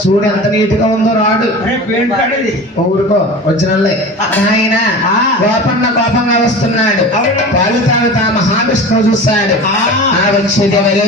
చూడు ఎంత నీట్ గా ఉందో రాడు. ఊరుకో వచ్చినల్లే ఆయన గోపన్న కోపంగా వస్తున్నాడు. పాలు తాగుతా మహావిష్ణువు చూస్తాడు. వచ్చేదేవరు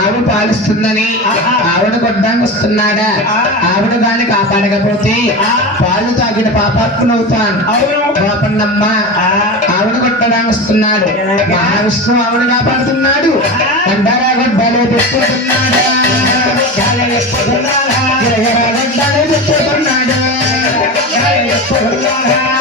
ఆవిడ పాలిస్తుందని ఆవిడ కొడ్డానికి వస్తున్నాడా? ఆవిడ గాని కాపాడకపోతే పాలు తాగిన పాపాత్మునవుతాను. గోపన్నమ్మ ఆవిడ కొట్టడానికి వస్తున్నాడు. మహావిష్ణువు ఆవిడ కాపాడుతున్నాడు. గడ్డారా గొడ్డాలే పెట్టుకుంటున్నాడా?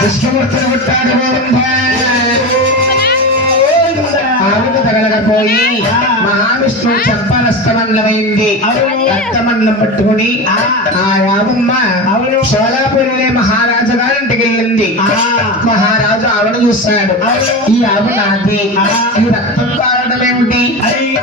విష్ణుమూర్తిని పుట్టాడు. ఆవిడ తగలకపోయి మహావిష్ణువు చెంపారస్తమండమైంది. రక్తమండలం పట్టుకుని ఆ రామమ్మ షోలాపురి మహారాజు గారింటికి వెళ్ళింది. మహారాజు ఆవిడ చూస్తాడు. ఈ ఆవు నాది, ఈ రక్తం కారణం ఏమిటి?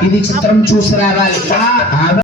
ఇది చిత్రం చూసి రావాలి.